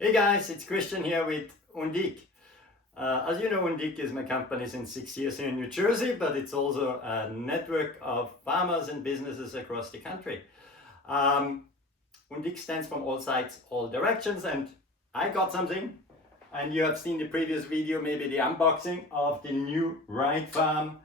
Hey guys, it's Christian here with Undique. As you know, Undique is my company since 6 years here in New Jersey, but it's also a network of farmers and businesses across the country. Undique stands from all sides, all directions, and I got something, and you have seen the previous video, maybe the unboxing of the new Right Farm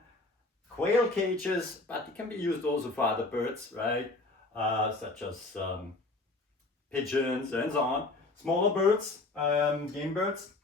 quail cages, but it can be used also for other birds, right? Such as pigeons and so on. Smaller birds, game birds,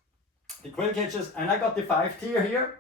the quail cages, and I got the 5-tier here.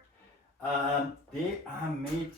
They are made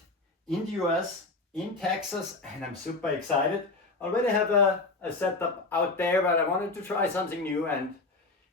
in the US, in Texas, and I'm super excited. I already have a setup out there, but I wanted to try something new, and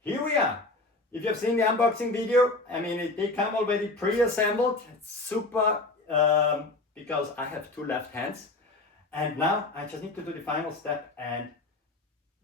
here we are. If you've seen the unboxing video, I mean, they come already pre-assembled. It's super because I have 2 left hands, and now I just need to do the final step and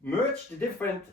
merge the different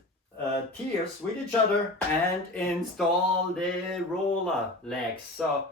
tiers with each other and install the roller legs. So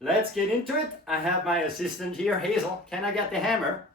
let's get into it. I have my assistant here, Hazel. Can I get the hammer?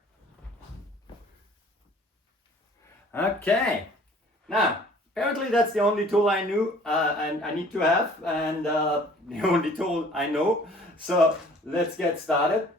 Okay. Now, apparently that's the only tool I knew and I need to have, and the only tool I know. So let's get started.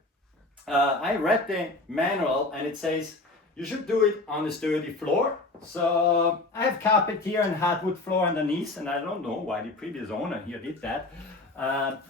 I read the manual and it says you should do it on a sturdy floor. So I have carpet here and hardwood floor underneath, and I don't know why the previous owner here did that.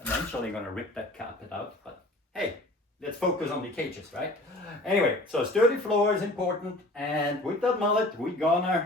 Eventually gonna rip that carpet out, but hey, let's focus on the cages, right? Anyway, so sturdy floor is important, and with that mallet, we're gonna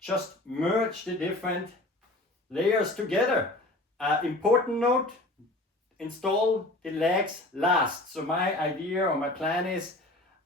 just merge the different layers together. Important note, install the legs last. So my idea or my plan is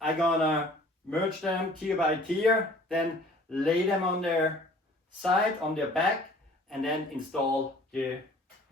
I'm gonna merge them tier by tier, then lay them on their side, on their back, and then install the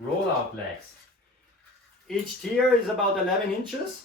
rollout legs. Each tier is about 11 inches,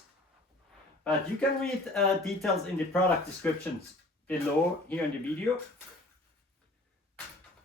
but you can read details in the product descriptions below here in the video.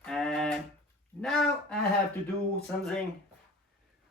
And now I have to do something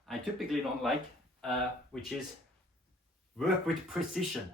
I typically don't like, which is work with precision.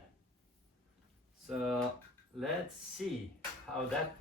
So let's see how that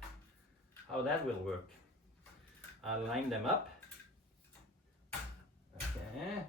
will work. I'll line them up. Okay,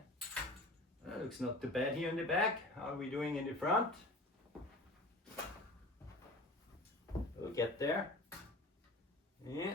that looks not too bad here in the back. How are we doing in the front? We'll get there. Yeah.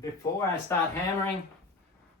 Before I start hammering,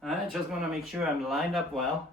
I just want to make sure I'm lined up well.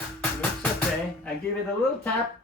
Looks okay. I give it a little tap.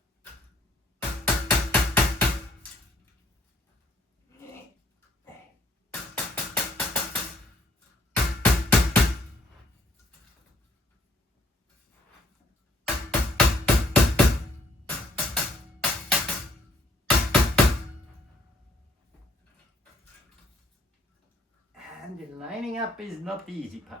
And the lining up is not the easy part.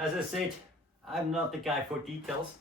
As I said, I'm not the guy for details.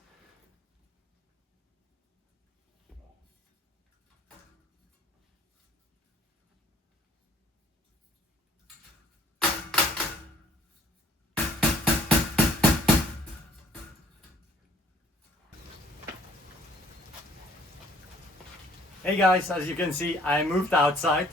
Hey guys, as you can see, I moved outside.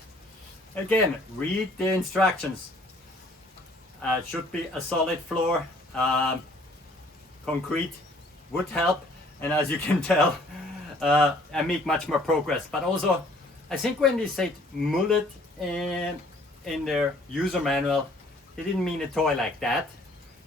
Again, read the instructions. It should be a solid floor. Concrete would help, and as you can tell, I make much more progress. But also, I think when they said mullet in their user manual, they didn't mean a toy like that.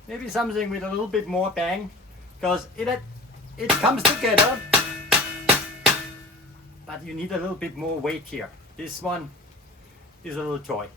Maybe something with a little bit more bang, because it comes together, but you need a little bit more weight here. This one is a little toy.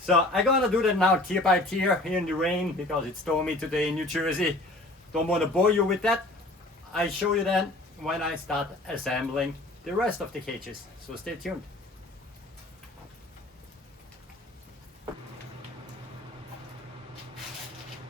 So I'm gonna do that now tier by tier here in the rain because it's stormy today in New Jersey. Don't want to bore you with that. I show you then when I start assembling the rest of the cages. So stay tuned.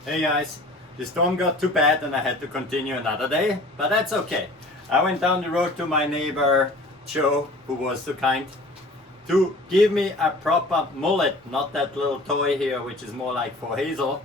Hey guys, the storm got too bad and I had to continue another day, but that's okay. I went down the road to my neighbor Joe, who was so kind to give me a proper mullet, not that little toy here which is more like for Hazel.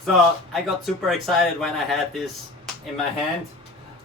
So I got super excited when I had this in my hand,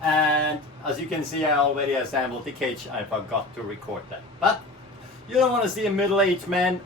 and as you can see I already assembled the cage. I forgot to record that, but you don't want to see a middle-aged man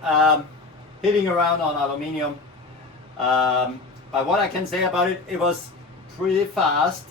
hitting around on aluminium. But what I can say about it, it was pretty fast.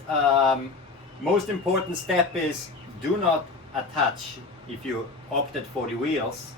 Most important step is do not attach, if you opted for the wheels,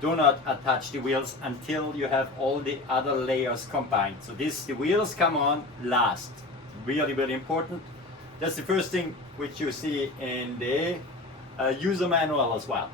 do not attach the wheels until you have all the other layers combined. So the wheels come on last. Really, really important. That's the first thing which you see in the user manual as well.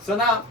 So now,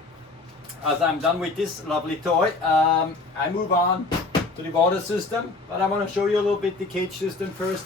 as I'm done with this lovely toy, I move on to the water system, but I want to show you a little bit the cage system first,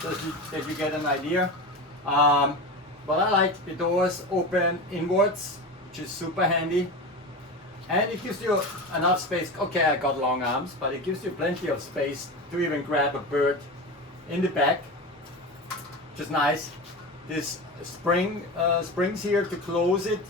so that you get an idea. But I like the doors open inwards, which is super handy, and it gives you enough space. Okay, I got long arms, but it gives you plenty of space to even grab a bird in the back, which is nice. This springs here to close it,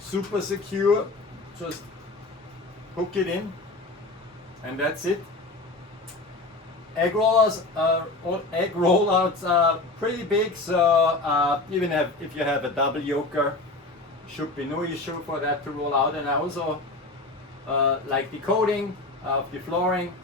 super secure. Just hook it in and that's it. Egg rollouts are pretty big, so even if you have a double yoker, should be no issue for that to roll out. And I also like the coating of the flooring.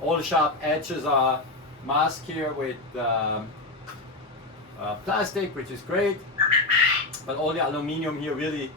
All sharp edges are masked here with plastic, which is great, but all the aluminium here really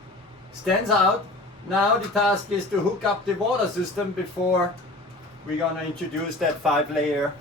stands out. Now the task is to hook up the water system before we're going to introduce that 5-layer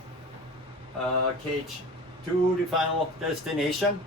cage to the final destination.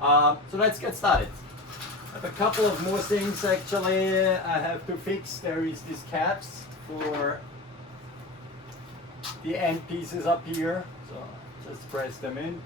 So let's get started. I have a couple of more things actually I have to fix. There is these caps for the end pieces up here, so just press them in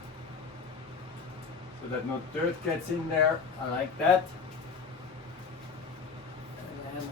so that no dirt gets in there. I like that. And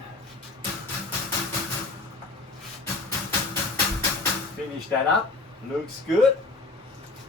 finish that up. Looks good.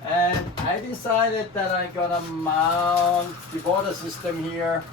And I decided that I'm gonna mount the water system here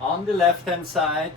on the left hand side.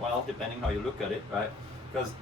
Well, depending how you look at it, right? Because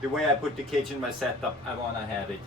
the way I put the cage in my setup, I want to have it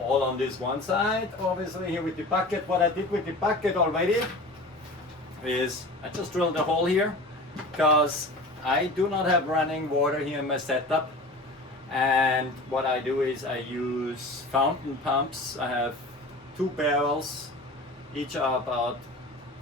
all on this one side. Obviously here with the bucket, what I did with the bucket already is I just drilled a hole here because I do not have running water here in my setup. And what I do is I use fountain pumps. I have 2 barrels, each are about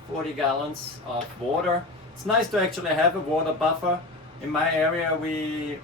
40 gallons of water. It's nice to actually have a water buffer. In my area we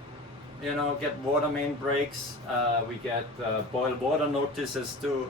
get water main breaks, we get boil water notices to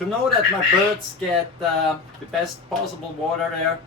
know that my birds get the best possible water there.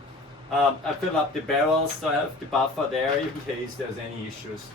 I fill up the barrels so I have the buffer there in case there's any issues.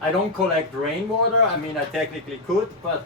I don't collect rainwater. I mean, I technically could, but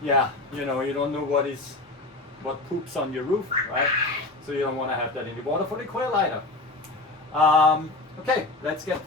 yeah, you don't know what poops on your roof, right? So you don't want to have that in the water for the quail either. Okay, let's get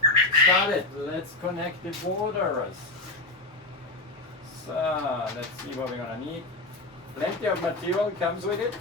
started. Let's connect the waters. So let's see what we're gonna need. Plenty of material comes with it.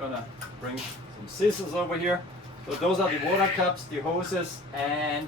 Gonna bring some scissors over here. So those are the water cups, the hoses, and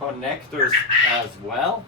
connectors as well.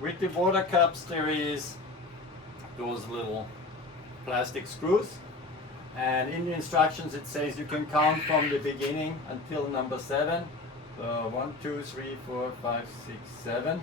With the water cups there is those little plastic screws. And in the instructions it says you can count from the beginning until number 7. So 1, 2, 3, 4, 5, 6, 7.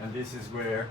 And this is where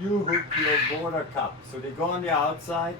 you hook your water cup. So they go on the outside.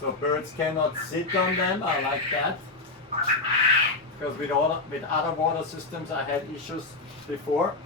So birds cannot sit on them. I like that. Because with other water systems I had issues before.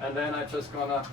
And then I'm just gonna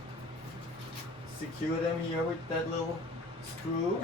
secure them here with that little screw.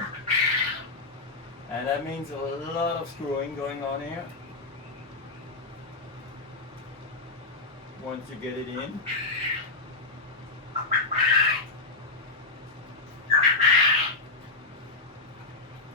And that means a lot of screwing going on here. Once you get it in.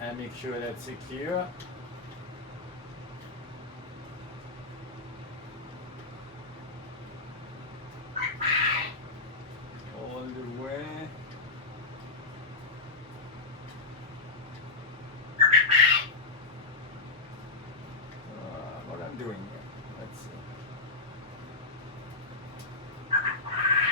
And make sure that's secure.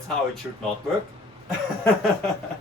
that's how it should not work. Let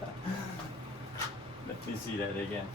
me see that again.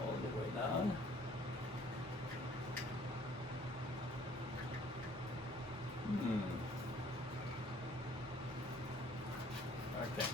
All the way down. Okay.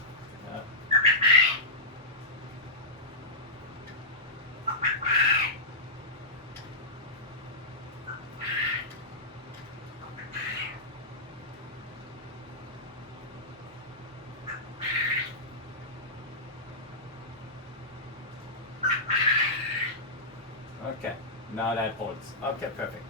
Okay, now that holds. Okay, perfect.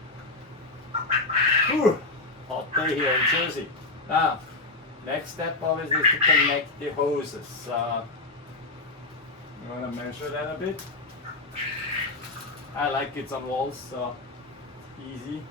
Whew. Hot day here in Jersey. Now, next step obviously is to connect the hoses. I'm going to measure that a bit. I like it on walls, so easy.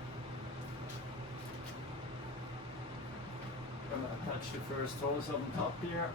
I'm going to touch the first hose on top here.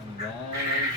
And then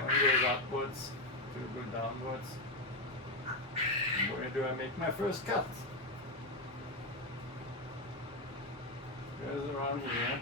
one goes upwards, two go downwards. Where do I make my first cut? Goes around here.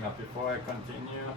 Now before I continue,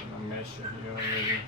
I'm gonna measure here already.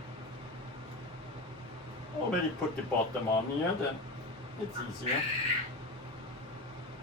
Already put the bottom on here, then it's easier.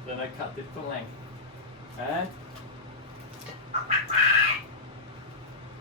Then I cut it to length. And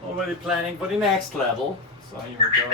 already planning for the next level. So here we go.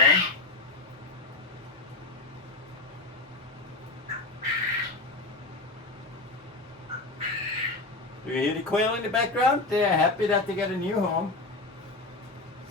Do you hear the quail in the background? They're happy that they get a new home.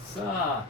So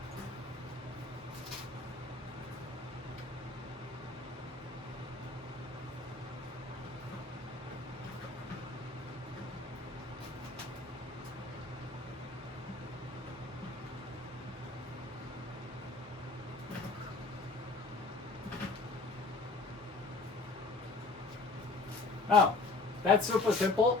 now, that's super simple.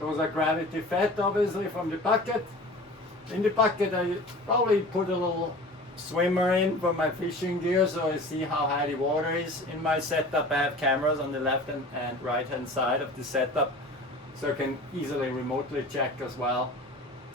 Those are gravity fed, obviously, from the bucket. In the bucket, I probably put a little swimmer in for my fishing gear, so I see how high the water is. In my setup, I have cameras on the left and right hand side of the setup, so I can easily remotely check as well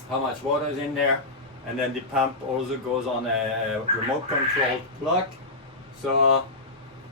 how much water is in there. And then the pump also goes on a remote controlled plug, so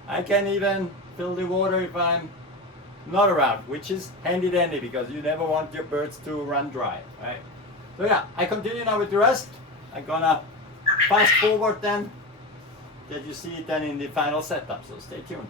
I can even fill the water if I'm not around, which is handy dandy because you never want your birds to run dry, right? So yeah, I continue now with the rest. I'm gonna fast forward then, that you see it then in the final setup, so stay tuned.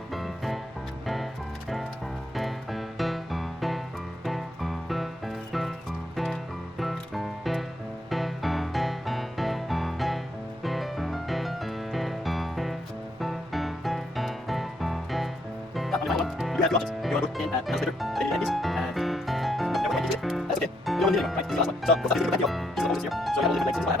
You have two options. You want to put in another splitter, and then you empties, and never going to use it. That's okay. You don't need it anymore, right? This is the last one. So we'll start this with plenty of.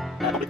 This is the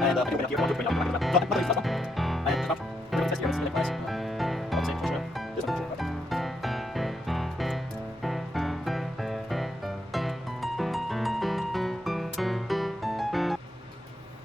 hoses here. So you have all the different lengths. This is what I have. I have here. I think I have some one here. And I'll put this with empty. Then put it here, and then on off. It's nice. And I open it up here. I want to bring it up. So I'm not going to use this last one.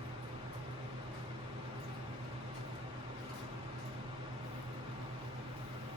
And just about. We're going to test here. It's lengthwise. All the same. Sure. This one. Sure. Okay.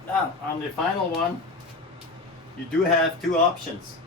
Now, on the final one, you do have two options.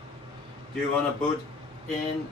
Do you want to put in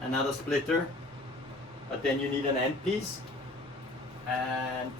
another splitter, but then you need an end piece? And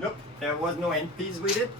nope, there was no end piece with it.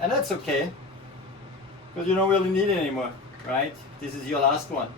And that's okay, because you don't really need it anymore, right? This is your last one.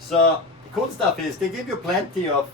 So the cool stuff is they give you plenty of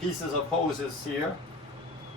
pieces of hoses here.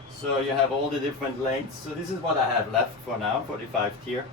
So you have all the different lengths. So this is what I have left for now, 45 tier.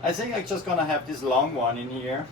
I think I'm just gonna have this long one in here.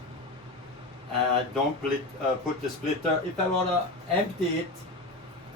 Don't put the splitter. If I wanna empty it,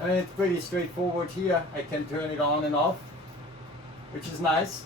I mean, it's pretty straightforward here. I can turn it on and off, which is nice.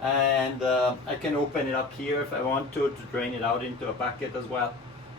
And I can open it up here if I want to drain it out into a bucket as well.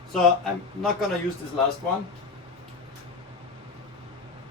So I'm not gonna use this last one.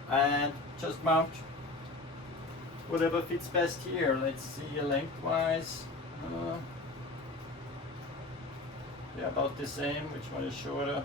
And just mount whatever fits best here. Let's see lengthwise. They're about the same. Which one is shorter?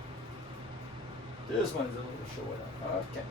This one is a little shorter. Okay.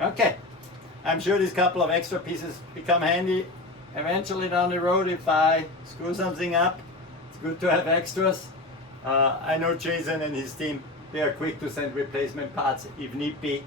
Okay, I'm sure these couple of extra pieces become handy eventually down the road if I screw something up. It's good to have extras. I know Jason and his team, they are quick to send replacement parts if need be.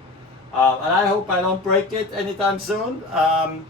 And I hope I don't break it anytime soon. Now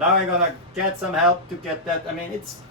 I'm gonna get some help to get that. I mean, it's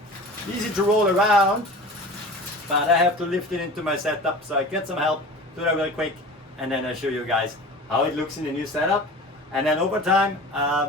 easy to roll around, but I have to lift it into my setup, so I get some help, do that real quick, and then I'll show you guys how it looks in the new setup. And then over time,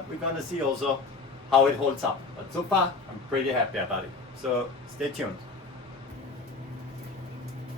we're gonna see also how it holds up. But so far, I'm pretty happy about it. So stay tuned.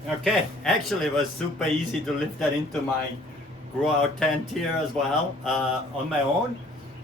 Okay, actually it was super easy to lift that into my grow out tent here as well, on my own.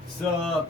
So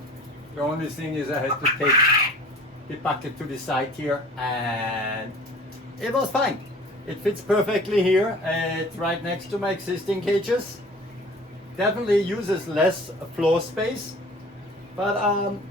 the only thing is I had to take the bucket to the side here, and it was fine. It fits perfectly here. It's right next to my existing cages. Definitely uses less floor space, but I'm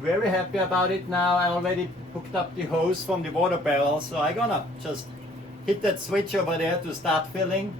very happy about it now. I already hooked up the hose from the water barrel, so I'm gonna just hit that switch over there to start filling.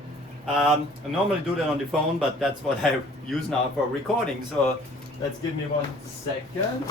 I normally do that on the phone, but that's what I use now for recording. So let's give me 1 second.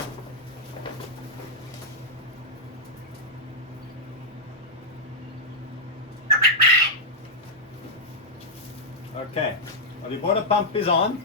Okay, well, the water pump is on,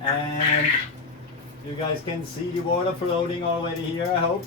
and you guys can see the water floating already here, I hope.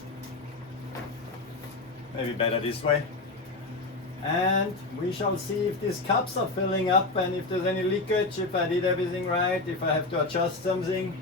Maybe better this way. And we shall see if these cups are filling up and if there's any leakage, if I did everything right, if I have to adjust something.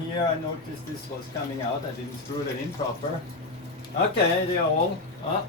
Here I noticed this was coming out, I didn't screw it in proper. Okay, they are all up.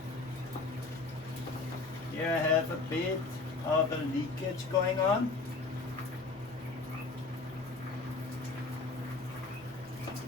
Here I have a bit of a leakage going on.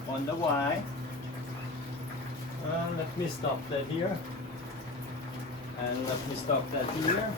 Wonder why. Let me stop that here. And let me stop that here.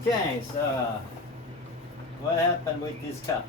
Okay, so what happened with this cup?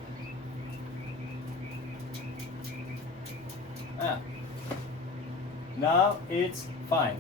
Now it's fine.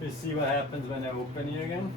Let's see what happens when I open it again.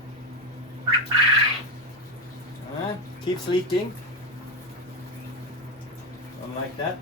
Keeps leaking. Don't like that.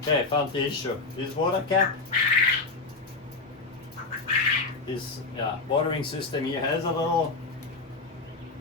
Okay, found the issue. This water cap, this watering system here has a little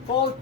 fault.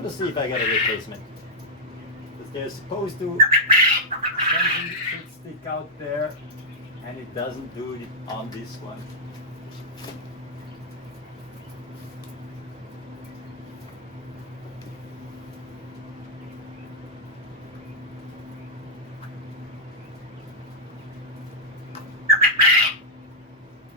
Let's see if I get a replacement. Because they're supposed to, something should stick out there, and it doesn't do it on this one.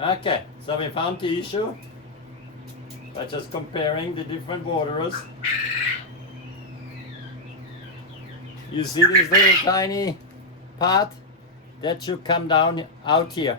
Okay, so we found the issue by just comparing the different waterers. You see this little tiny part? That should come down out here.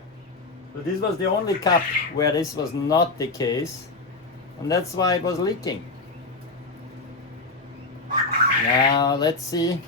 So this was the only cup where this was not the case, and that's why it was leaking. Now let's see.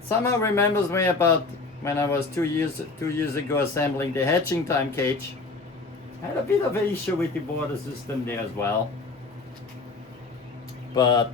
Somehow remembers me about when I was two years ago assembling the hatching time cage. I had a bit of an issue with the water system there as well, but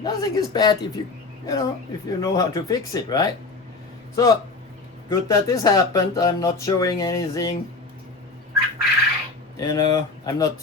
nothing is bad if you know how to fix it, right? So good that this happened. I'm not showing anything, I'm not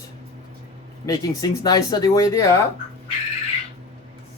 making things nicer the way they are.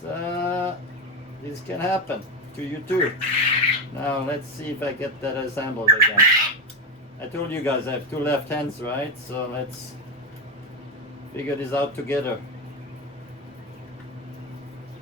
So this can happen to you too. Now let's see if I get that assembled again. I told you guys I have two left hands, right? So let's figure this out together.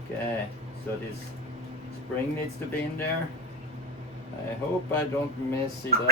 Okay, so this spring needs to be in there. I hope I don't mess it up.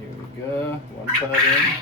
Here we go, one part in.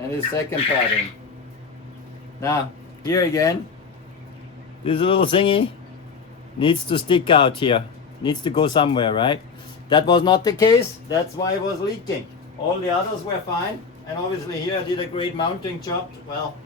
And the second part in. Now, here again, this little thingy needs to stick out here. Needs to go somewhere, right? That was not the case. That's why it was leaking. All the others were fine. And obviously here I did a great mounting job. Well,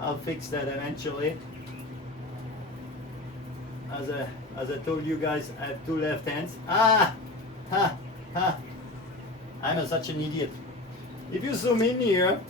I'll fix that eventually. As I told you guys, I have two left hands. I'm such an idiot. If you zoom in here,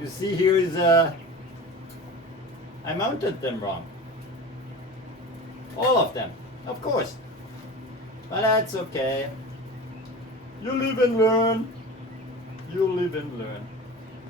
you see here is I mounted them wrong. All of them, of course. But that's okay. You live and learn. You live and learn.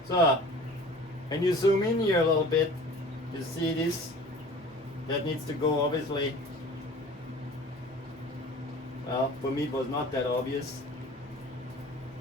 So, when you zoom in here a little bit, you see this. That needs to go, obviously. Well, for me it was not that obvious.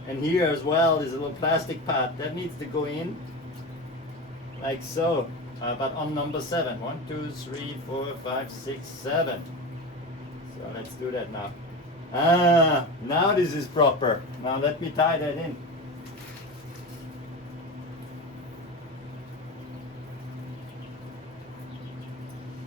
And here as well is a little plastic part. That needs to go in, like so. but on number 7. 1, 2, 3, 4, 5, 6, 7. So let's do that now. Now this is proper. Now let me tie that in.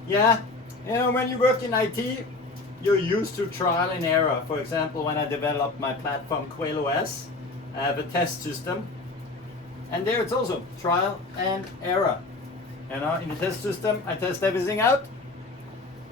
Yeah, you know, when you work in IT, you're used to trial and error. For example, when I developed my platform Quail OS, I have a test system, and there it's also trial and error. You know, in the test system, I test everything out,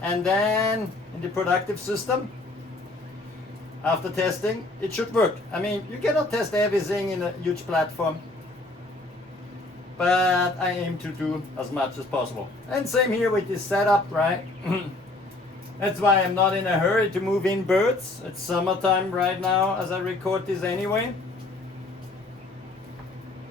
and then in the productive system, after testing, it should work. I mean, you cannot test everything in a huge platform, but I aim to do as much as possible. And same here with this setup, right? That's why I'm not in a hurry to move in birds. It's summertime right now as I record this anyway.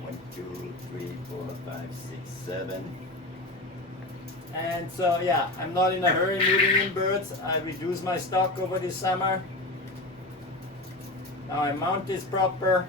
1, 2, 3, 4, 5, 6, 7. And so yeah, I'm not in a hurry moving in birds. I reduce my stock over the summer. Now I mount this proper.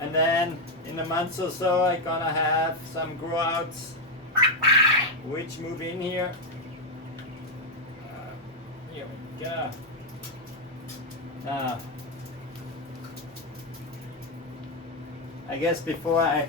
And then in a month or so I'm gonna have some grow outs which move in here. Here we go. Now, I guess before I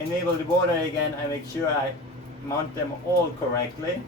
enable the water again, I make sure I mount them all correctly.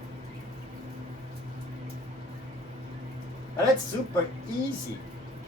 And that's super easy.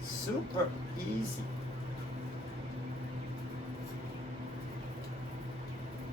Super easy.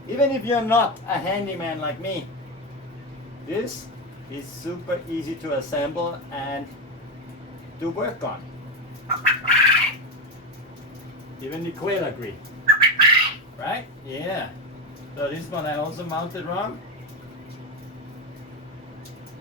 Even if you're not a handyman like me, this is super easy to assemble and to work on. Even the quail agree. Right? Yeah. So this one I also mounted wrong.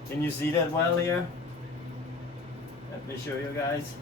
Can you see that well here? Let me show you guys.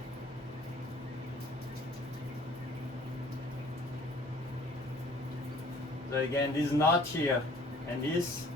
So again, this notch here, and this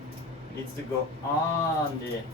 needs to go on the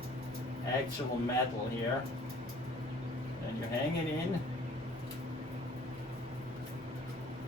actual metal here. And you hang it in,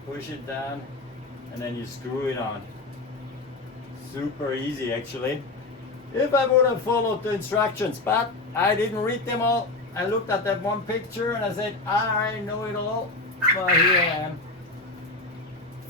push it down, and then you screw it on. Super easy actually. If I would have followed the instructions, but I didn't read them all. I looked at that one picture and I said, I know it all. Well, here I am.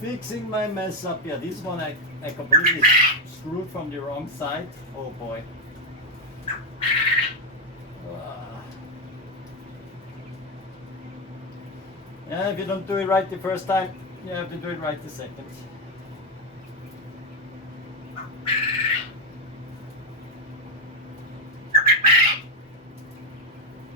Fixing my mess up. Yeah, this one I completely screwed from the wrong side. Oh boy. Yeah, if you don't do it right the first time, you have to do it right the second.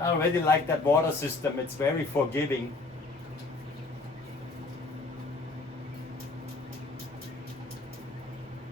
I already like that water system. It's very forgiving.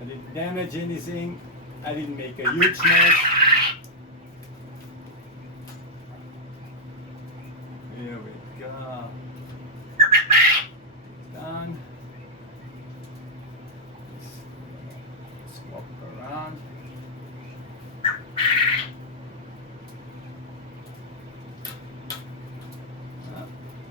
I didn't damage anything. I didn't make a huge mess. Here we go. Done. Swap around.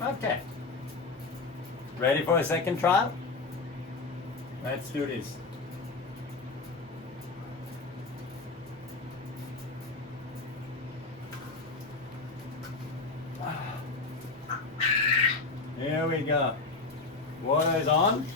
Okay. Ready for a second trial? Let's do this. Here we go. Water is on.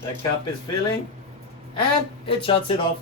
The cup is filling. And it shuts it off.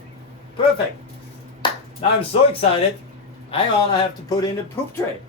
Perfect. Now I'm so excited. I only have to put in the poop tray.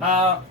Now,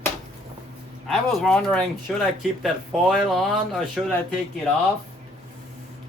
I was wondering, should I keep that foil on or should I take it off?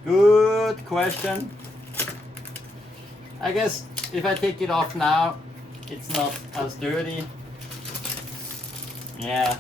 Good question. I guess if I take it off now, it's not as dirty. Yeah,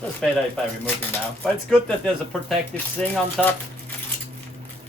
that's better if I remove it now. But it's good that there's a protective thing on top,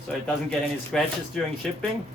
so it doesn't get any scratches during shipping.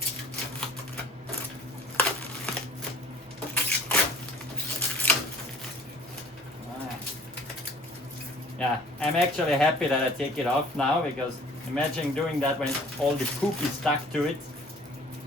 Yeah, I'm actually happy that I take it off now, because imagine doing that when all the poop is stuck to it.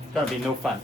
It's gonna be no fun.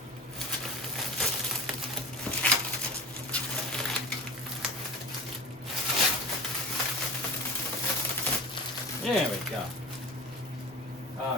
There we go.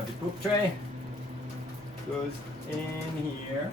The poop tray goes in here,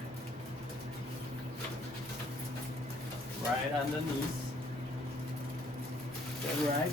right underneath. Is that right?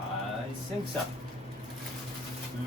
I think so.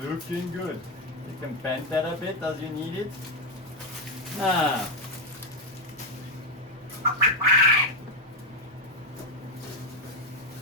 Looking good. You can bend that a bit as you need it. Now,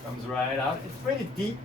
comes right out. It's pretty deep.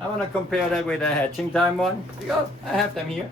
I want to compare that with a hatching time one because I have them here.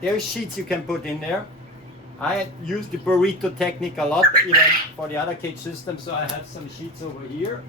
There's sheets you can put in there. I use the burrito technique a lot, even for the other cage system, so I have some sheets over here.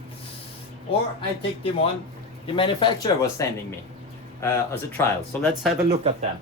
Or I take the one the manufacturer was sending me as a trial. So let's have a look at them.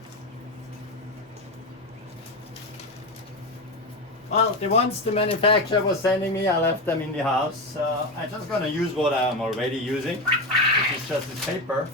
Well, the ones the manufacturer was sending me, I left them in the house. So I'm just gonna use what I'm already using, which is just this paper.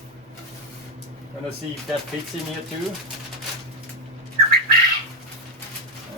Gonna see if that fits in here too.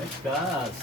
It does.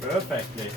Perfectly.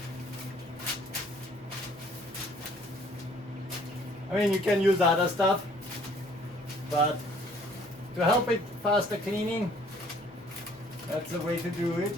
I mean, you can use other stuff, but to help it faster cleaning, that's the way to do it.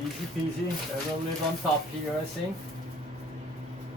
Easy peasy. There's a lid on top here, I think.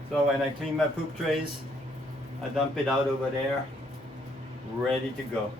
So when I clean my poop trays, I dump it out over there, ready to go.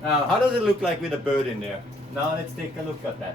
Now, how does it look like with a bird in there? Now let's take a look at that.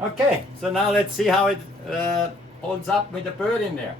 Okay, so now let's see how it holds up with the bird in there.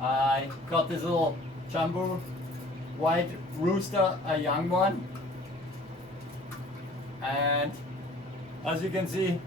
I got this little jumbo white rooster, a young one. And as you can see,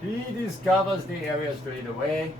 he discovers the area straight away.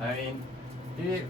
I mean, the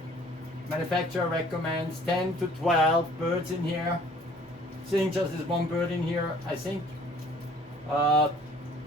manufacturer recommends 10 to 12 birds in here. Seeing just this one bird in here, I think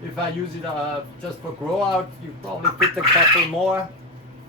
if I use it just for grow out, you probably fit a couple more.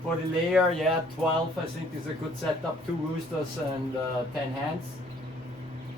For the layer, yeah, 12 I think is a good setup. 2 roosters and 10 hens.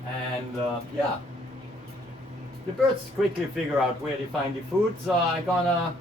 And yeah, the birds quickly figure out where they find the food. So I'm gonna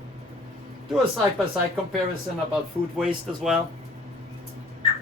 do a side-by-side comparison about food waste as well.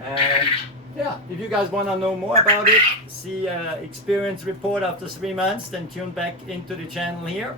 And yeah, if you guys want to know more about it, see experience report after 3 months, then tune back into the channel here.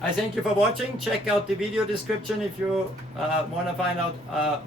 I thank you for watching. Check out the video description if you want to find out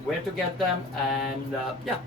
where to get them. And yeah,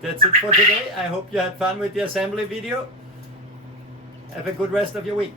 that's it for today. I hope you had fun with the assembly video. Have a good rest of your week.